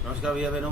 नमस्कार भैया बहनों।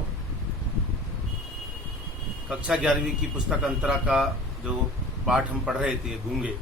कक्षा 11वीं की पुस्तक अंतरा का जो पाठ हम पढ़ रहे थे गूंगे,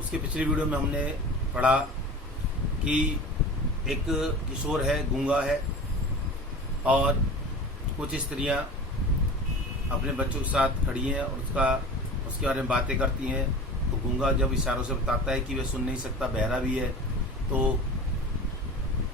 उसके पिछली वीडियो में हमने पढ़ा कि एक किशोर है, गूंगा है, और कुछ स्त्रियां अपने बच्चों के साथ खड़ी हैं और उसके बारे में बातें करती हैं। तो गूंगा जब इशारों से बताता है कि वह सुन नहीं सकता, बहरा भी है, तो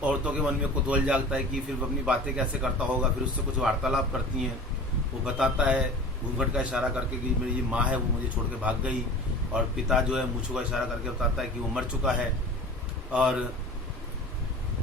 औरतों के मन में कुतूहल जागता है कि फिर वो अपनी बातें कैसे करता होगा। फिर उससे कुछ वार्तालाप करती हैं। वो बताता है घूंघट का इशारा करके कि मेरी ये माँ है, वो मुझे छोड़ के भाग गई, और पिता जो है मूंछों का इशारा करके बताता है कि वो मर चुका है, और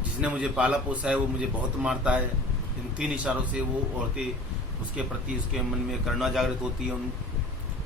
जिसने मुझे पाला पोसा है वो मुझे बहुत मारता है। इन 3 इशारों से वो औरतें उसके प्रति, उसके मन में करुणा जागृत होती है उन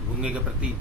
गूंगे के प्रति,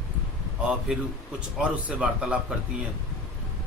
और फिर कुछ और उससे वार्तालाप करती हैं।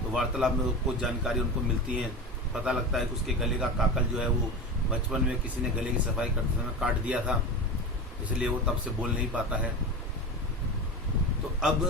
तो वार्तालाप में कुछ जानकारी उनको मिलती है। पता लगता है कि उसके गले का काकल जो है वो बचपन में किसी ने गले की सफाई करते समय काट दिया था, इसलिए वो तब से बोल नहीं पाता है। तो अब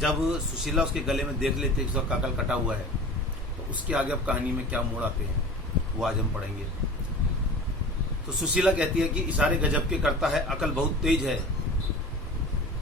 जब सुशीला उसके गले में देख लेते हैं कि उसका काकल कटा हुआ है, तो उसके आगे अब कहानी में क्या मोड़ आते हैं वो आज हम पढ़ेंगे। तो सुशीला कहती है कि इशारे गजब के करता है, अकल बहुत तेज है।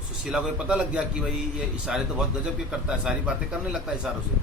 सुशीला को पता लग गया कि भाई ये इशारे तो बहुत गजब के करता है, सारी बातें करने लगता है इशारों से।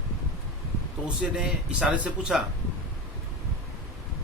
तो उसने इशारे से पूछा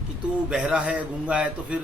कि तू बहरा है, गूंगा है, तो फिर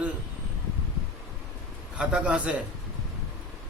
खाता कहाँ से है,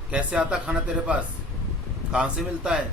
कैसे आता खाना तेरे पास, कहाँ से मिलता है?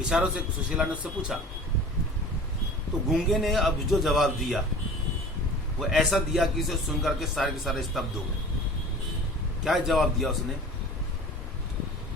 इशारों से सुशीला ने उससे पूछा। तो गूंगे ने अब जो जवाब दिया वो ऐसा दिया कि इसे सुनकर के सारे स्तब्ध हो गए। क्या जवाब दिया उसने?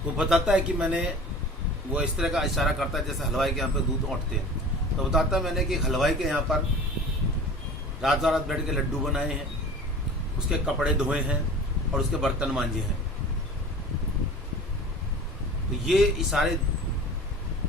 वो बताता है कि मैंने, वो इस तरह का इशारा करता है जैसे हलवाई के यहाँ पे दूध औंटते हैं। तो बताता है मैंने कि हलवाई के यहाँ पर रात बैठ के लड्डू बनाए हैं, उसके कपड़े धोए हैं और उसके बर्तन मांजे हैं। तो ये इशारे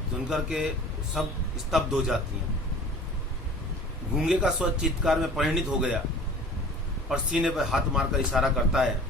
सुनकर के सब स्तब्ध हो जाती हैं। गूंगे का स्वर चित्कार में परिणित हो गया और सीने पर हाथ मारकर इशारा करता है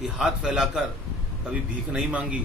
कि हाथ फैलाकर कभी भीख नहीं मांगी।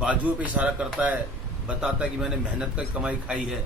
बाजुओं पे इशारा करता है, बताता है कि मैंने मेहनत का कमाई खाई है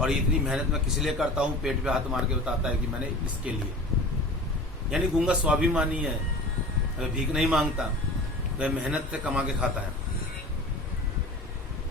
और इतनी मेहनत मैं किस लिए करता हूँ। पेट पे हाथ मार के बताता है कि मैंने इसके लिए। यानी गूंगा स्वाभिमानी है, वह भीख नहीं मांगता, वह मेहनत से कमा के खाता है।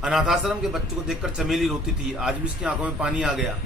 अनाथाश्रम के बच्चों को देखकर चमेली रोती थी, आज भी उसकी आंखों में पानी आ गया।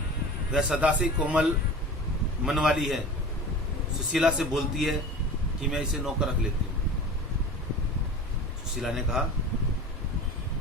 वह सदा से कोमल मन वाली है। सुशीला से बोलती है कि मैं इसे नौकर रख लेती हूँ। सुशीला ने कहा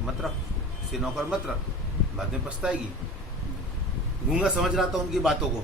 मत रख, इसे नौकर मत रख, बाद में पछताएगी। गूंगा समझ रहा था उनकी बातों को।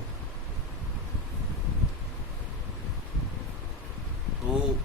तो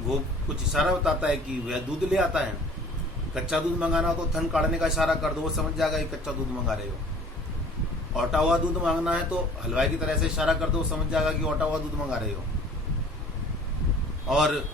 वो कुछ इशारा बताता है कि वह दूध ले आता है। कच्चा दूध मंगाना हो तो थन काटने का इशारा कर दो, वो समझ जाएगा कि कच्चा दूध मंगा रहे हो। औटा हुआ दूध मांगना है तो हलवाई की तरह से इशारा कर दो, वो समझ जाएगा कि औटा हुआ दूध मंगा रहे हो। और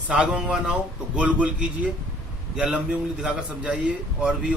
साग मंगवाना हो तो गोल गोल कीजिए या लंबी उंगली दिखाकर समझाइए, और भी।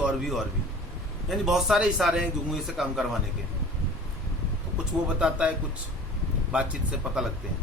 यानी बहुत सारे इशारे हैं गूंगे से काम करवाने के। तो कुछ वो बताता है, कुछ बातचीत से पता लगते हैं।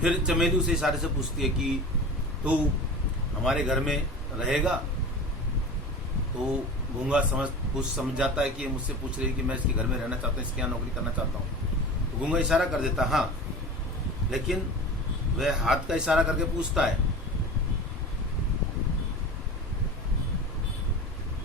फिर चमेली उसे इशारे से पूछती है कि तू हमारे घर में रहेगा? तो गूंगा समझ जाता है कि ये मुझसे पूछ रही है कि मैं इसके घर में रहना चाहता हूँ, इसके यहाँ नौकरी करना चाहता हूँ। तो गूंगा इशारा कर देता हाँ, लेकिन वह हाथ का इशारा करके पूछता है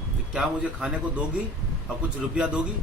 कि क्या मुझे खाने को दोगी और कुछ रुपया दोगी?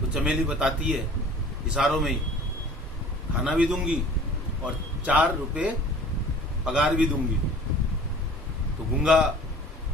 तो चमेली बताती है इशारों में ही, खाना भी दूंगी और 4 रुपए पगार भी दूंगी। तो गूंगा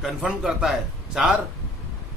कंफर्म करता है 4?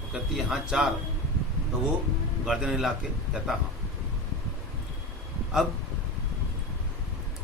तो कहती है हाँ 4। तो वो गर्दन हिला के कहता हाँ। अब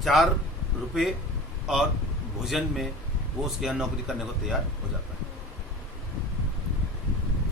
4 रुपए और भोजन में वो उसके यहाँ नौकरी करने को तैयार हो जाता है।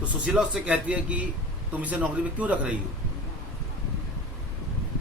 तो सुशीला उससे कहती है कि तुम इसे नौकरी पे क्यों रख रही हो,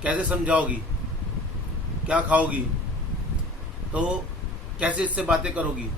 कैसे समझाओगी, क्या खाओगी, तो कैसे इससे बातें करोगी?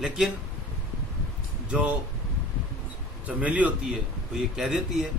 लेकिन जो चमेली होती है वो ये कह देती है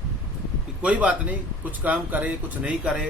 कि कोई बात नहीं, कुछ काम करे कुछ नहीं करे,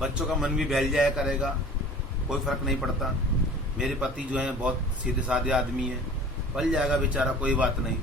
बच्चों का मन भी बहल जाया करेगा, कोई फर्क नहीं पड़ता। मेरे पति जो हैं बहुत सीधे साधे आदमी हैं, पल जाएगा बेचारा, कोई बात नहीं।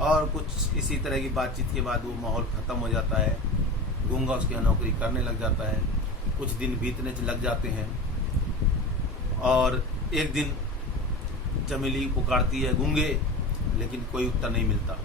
और कुछ इसी तरह की बातचीत के बाद वो माहौल ख़त्म हो जाता है। गूंगा उसके यहाँ नौकरी करने लग जाता है। कुछ दिन बीतने लग जाते हैं और एक दिन चमेली पुकारती है गूंगे, लेकिन कोई उत्तर नहीं मिलता।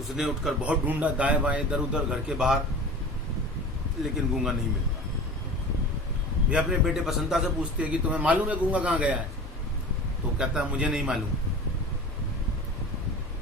उसने उठकर बहुत ढूंढा दाएं बाएं इधर उधर घर के बाहर, लेकिन गूंगा नहीं मिलता। वे अपने बेटे बसंता से पूछते हैं कि तुम्हें मालूम है गूंगा कहाँ गया है? तो कहता है मुझे नहीं मालूम।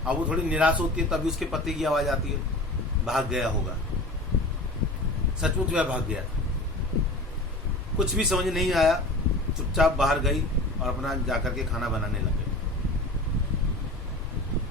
अब वो थोड़ी निराश होती है, तभी उसके पति की आवाज आती है, भाग गया होगा। सचमुच वह भाग गया था। कुछ भी समझ नहीं आया, चुपचाप बाहर गई और अपना जाकर के खाना बनाने लग गई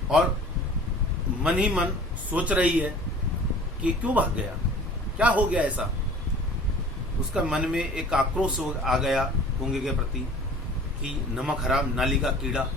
और मन ही मन सोच रही है कि क्यों भाग गया, क्या हो गया ऐसा। उसका मन में एक आक्रोश आ गया गूंगे के प्रति कि नमक हराम, नाली का कीड़ा।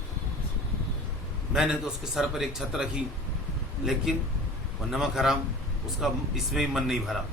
मैंने तो उसके सर पर एक छत रखी, लेकिन वो नमक हराम, उसका इसमें ही मन नहीं भरा।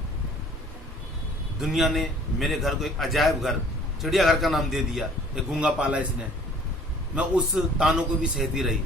दुनिया ने मेरे घर को एक अजायब घर, चिड़ियाघर का नाम दे दिया, एक गूंगा पाला इसने। मैं उस तानों को भी सहती रही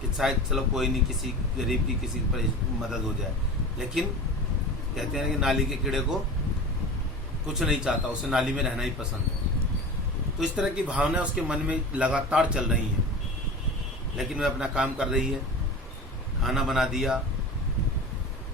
कि शायद चलो कोई नहीं, किसी गरीब की किसी पर मदद हो जाए। लेकिन कहते हैं कि नाली के कीड़े को कुछ नहीं चाहता, उसे नाली में रहना ही पसंद है। तो इस तरह की भावनाएं उसके मन में लगातार चल रही हैं, लेकिन वह अपना काम कर रही है। खाना बना दिया।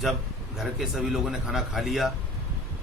जब घर के सभी लोगों ने खाना खा लिया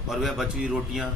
और वह बची हुई रोटियां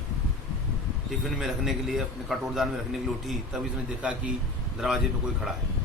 टिफिन में रखने के लिए, अपने कटोरदान में रखने के लिए उठी, तब इसने देखा कि दरवाजे पे कोई खड़ा है।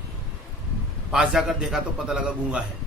पास जाकर देखा तो पता लगा गूंगा है।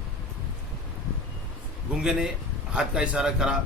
गूंगे ने हाथ का इशारा करा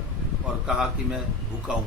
और कहा कि मैं भूखा हूं,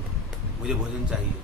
मुझे भोजन चाहिए।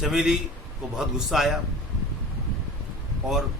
चमेली को बहुत गुस्सा आया और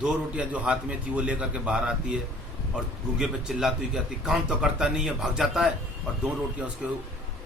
2 रोटियां जो हाथ में थी वो लेकर के बाहर आती है और गूंगे पे चिल्लाती हुई कहती, काम तो करता नहीं है, भाग जाता है, और 2 रोटियां उसके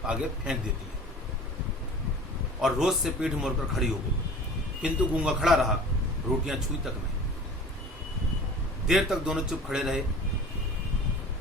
आगे फेंक देती है और रोज से पीठ मोड़कर खड़ी हो गई। किंतु गूंगा खड़ा रहा, रोटियां छुई तक नहीं। देर तक दोनों चुप खड़े रहे।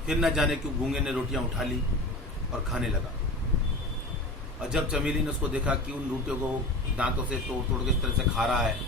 फिर न जाने क्यों गूंगे ने रोटियां उठा ली और खाने लगा। और जब चमेली ने उसको देखा कि उन रोटियों को दांतों से तोड़ तोड़ के इस तरह से खा रहा है,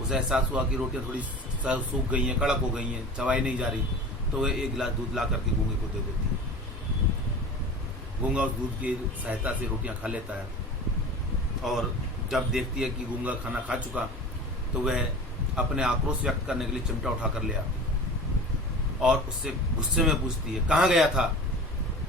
उसे एहसास हुआ कि रोटियां थोड़ी सूख गई हैं, कड़क हो गई हैं, चबाई नहीं जा रही। तो वह 1 गिलास दूध ला करके गूंगे को दे देती है। गूंगा उस दूध की सहायता से रोटियां खा लेता है और जब देखती है कि गूंगा खाना खा चुका, तो वह अपने आक्रोश व्यक्त करने के लिए चिमटा उठाकर ले आती और उससे गुस्से में पूछती है, कहाँ गया था?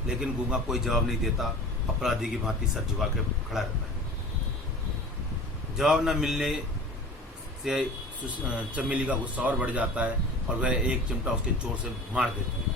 लेकिन गूंगा कोई जवाब नहीं देता, अपराधी की भांति सर झुका के खड़ा रहता है। जवाब न मिलने से चमेली का गुस्सा और बढ़ जाता है और वह एक चिमटा उसके जोर से मार देती है।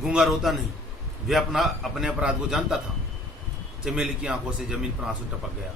गूंगा रोता नहीं, वह अपने अपराध को जानता था। चमेली की आंखों से जमीन पर आंसू टपक गया।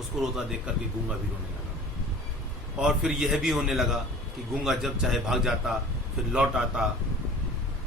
उसको रोता देख करके गूंगा भी रोने लगा और फिर यह भी होने लगा कि गूंगा जब चाहे भाग जाता, फिर लौट आता।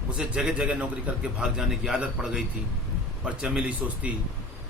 उसे जगह जगह नौकरी करके भाग जाने की आदत पड़ गई थी। पर चमेली सोचती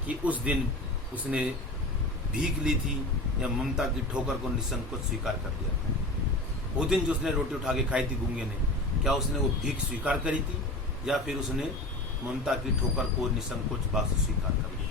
कि उस दिन उसने भीख ली थी या ममता की ठोकर को निसंकोच स्वीकार कर दिया था। वो दिन जो उसने रोटी उठा के खाई थी गूंगे ने, क्या उसने वो भीख स्वीकार करी थी या फिर उसने ममता की ठोकर को निसंकोच भाव से स्वीकार कर लिया?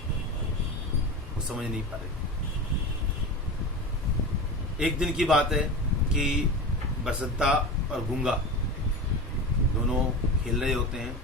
वो समझ नहीं पा रही। एक दिन की बात है कि बसंता और गूंगा दोनों खेल रहे होते हैं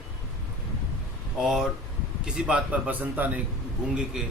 और किसी बात पर बसंता ने गूंगे के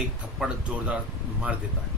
एक थप्पड़ जोरदार मार देता है।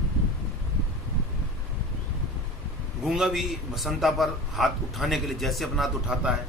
गूंगा भी बसंता पर हाथ उठाने के लिए जैसे अपना हाथ उठाता है,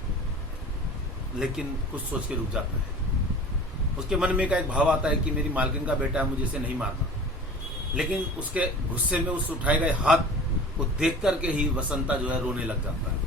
लेकिन कुछ सोच के रुक जाता है। उसके मन में एक भाव आता है कि मेरी मालकिन का बेटा है, मुझे इसे नहीं मारना। लेकिन उसके गुस्से में उस उठाए गए हाथ को देख करके ही बसंता जो है रोने लग जाता है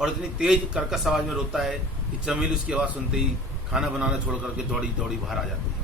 और इतनी तेज कर्कश आवाज में रोता है कि चमेली उसकी आवाज सुनते ही खाना बनाना छोड़ करके दौड़ी दौड़ी बाहर आ जाती है।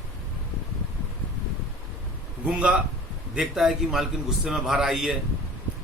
गूंगा देखता है कि मालकिन गुस्से में बाहर आई है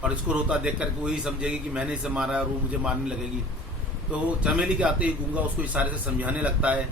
और इसको रोता देख करके वो ही समझेगी कि मैंने इसे मारा और वो मुझे मारने लगेगी। तो चमेली के आते ही गूंगा उसको इशारे से समझाने लगता है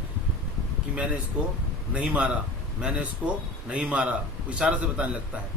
कि मैंने इसको नहीं मारा, मैंने इसको नहीं मारा, वो इशारे से बताने लगता है।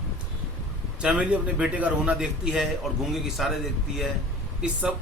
चमेली अपने बेटे का रोना देखती है और गूंगे के इशारे देखती है। इस सब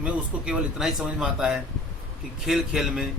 में उसको केवल इतना ही समझ में आता है कि खेल खेल में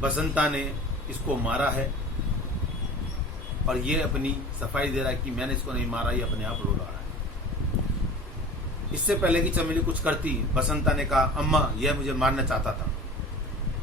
बसंता ने इसको मारा है और ये अपनी सफाई दे रहा है कि मैंने इसको नहीं मारा, ये अपने आप रो रहा है। इससे पहले कि चमेली कुछ करती, बसंता ने कहा, अम्मा यह मुझे मारना चाहता था।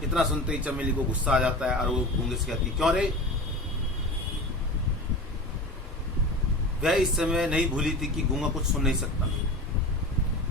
इतना सुनते ही चमेली को गुस्सा आ जाता है और वो गूंगे से कहती, क्यों रे? वह इस समय नहीं भूली थी कि गूंगा कुछ सुन नहीं सकता,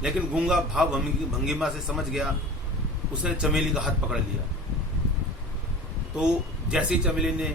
लेकिन गूंगा भाव भंगिमा से समझ गया। उसने चमेली का हाथ पकड़ लिया। तो जैसे ही चमेली ने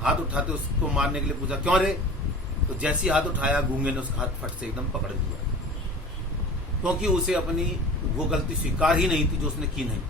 हाथ उठाते उसको मारने के लिए पूछा, क्यों रे? तो जैसे ही हाथ उठाया, गूंगे ने उसका हाथ फट से एकदम पकड़ लिया, क्योंकि उसे अपनी वो गलती स्वीकार ही नहीं थी जो उसने की नहीं,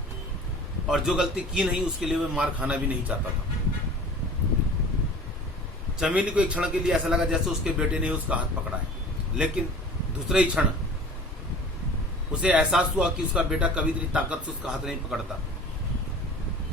और जो गलती की नहीं उसके लिए वह मार खाना भी नहीं चाहता था। चमेली को एक क्षण के लिए ऐसा लगा जैसे उसके बेटे ने उसका हाथ पकड़ा है, लेकिन दूसरे ही क्षण उसे एहसास हुआ कि उसका बेटा कभी इतनी ताकत से उसका हाथ नहीं पकड़ता,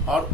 और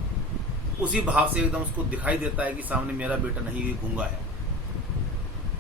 उसी भाव से एकदम उसको दिखाई देता है कि सामने मेरा बेटा नहीं, ये गूंगा है।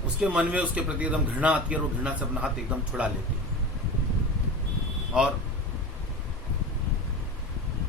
उसके मन में उसके प्रति एकदम घृणा आती है और वो घृणा से अपना हाथ एकदम छुड़ा लेती है और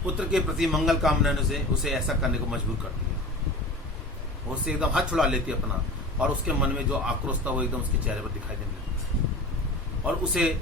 पुत्र के प्रति मंगल कामना से उसे ऐसा करने को मजबूर कर दिया। उससे एकदम हाथ छुड़ा लेती है अपना, और उसके मन में जो आक्रोश था वो एकदम उसके चेहरे पर दिखाई देने लगता है, और उसे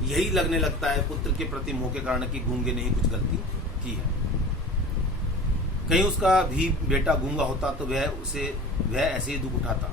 यही लगने लगता है पुत्र के प्रति मोह के कारण कि गूंगे ने ही कुछ गलती की है। कहीं उसका भी बेटा गूंगा होता तो वह ऐसे ही दुख उठाता।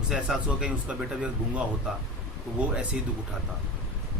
उसे एहसास हुआ कहीं उसका बेटा भी अगर गूंगा होता तो वो ऐसे ही दुख उठाता,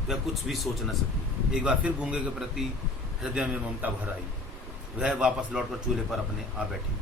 वह कुछ भी सोच न सकी। एक बार फिर गूंगे के प्रति हृदय में ममता भर आई। वह वापस लौटकर चूल्हे पर अपने आ बैठी,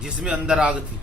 जिसमें अंदर आग थी।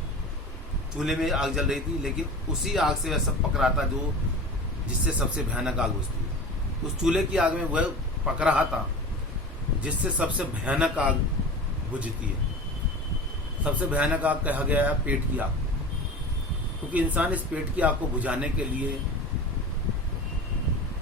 चूल्हे में आग जल रही थी, लेकिन उसी आग से वह सब पक रहा था जो जिससे सबसे भयानक आग बुझती है। उस चूल्हे की आग में वह पक रहा था जिससे सबसे भयानक आग बुझती है। सबसे भयानक आग कहा गया है पेट की आग, क्योंकि इंसान इस पेट की आग को बुझाने के लिए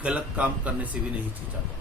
गलत काम करने से भी नहीं हिचकिचाता।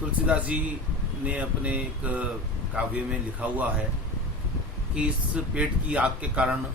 तुलसीदास जी ने अपने एक काव्य में लिखा हुआ है कि इस पेट की आग के कारण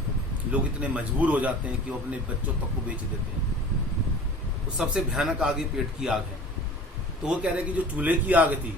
लोग इतने मजबूर हो जाते हैं कि वो अपने बच्चों तक को बेच देते हैं। तो सबसे भयानक आग ही पेट की आग है। तो वो कह रहे हैं कि जो चूल्हे की आग थी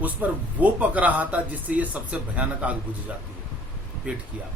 उस पर वो पक रहा था जिससे ये सबसे भयानक आग बुझ जाती है, पेट की आग।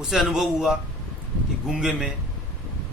उसे अनुभव हुआ कि गूंगे में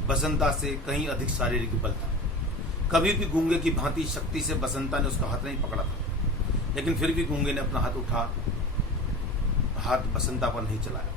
बसंता से कहीं अधिक शारीरिक बल था। कभी भी गूंगे की भांति शक्ति से बसंता ने उसका हाथ नहीं पकड़ा था, लेकिन फिर भी गूंगे ने अपना हाथ बसंता पर नहीं चलाया।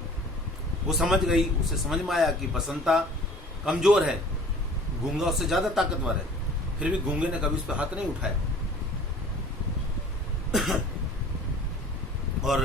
वो समझ गई, उसे समझ में आया कि बसंता कमजोर है, गूंगा उससे ज्यादा ताकतवर है, फिर भी गूंगे ने कभी उस पर हाथ नहीं उठाया। और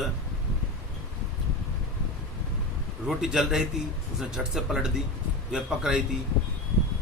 रोटी जल रही थी, उसने झट से पलट दी। वह पक रही थी,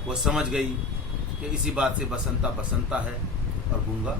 वो समझ गई कि इसी बात से बसंता बसंता है और गूंगा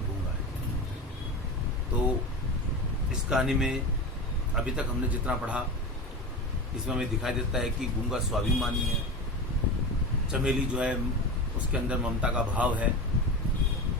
गूंगा है। तो इस कहानी में अभी तक हमने जितना पढ़ा, इसमें हमें दिखाई देता है कि गूंगा स्वाभिमानी है, चमेली जो है उसके अंदर ममता का भाव है,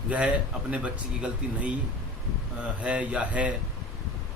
वह अपने बच्चे की गलती नहीं है या है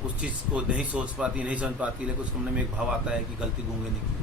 उस चीज को नहीं सोच पाती, नहीं समझ पाती, लेकिन उसके मन में एक भाव आता है कि गलती गूंगे ने की,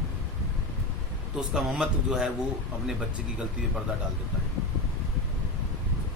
तो उसका ममत्व जो है वो अपने बच्चे की गलती में पर्दा डाल देता है।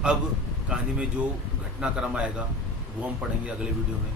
अब कहानी में जो घटनाक्रम आएगा वो हम पढ़ेंगे अगले वीडियो में।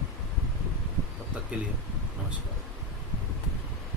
तब तक के लिए नमस्कार।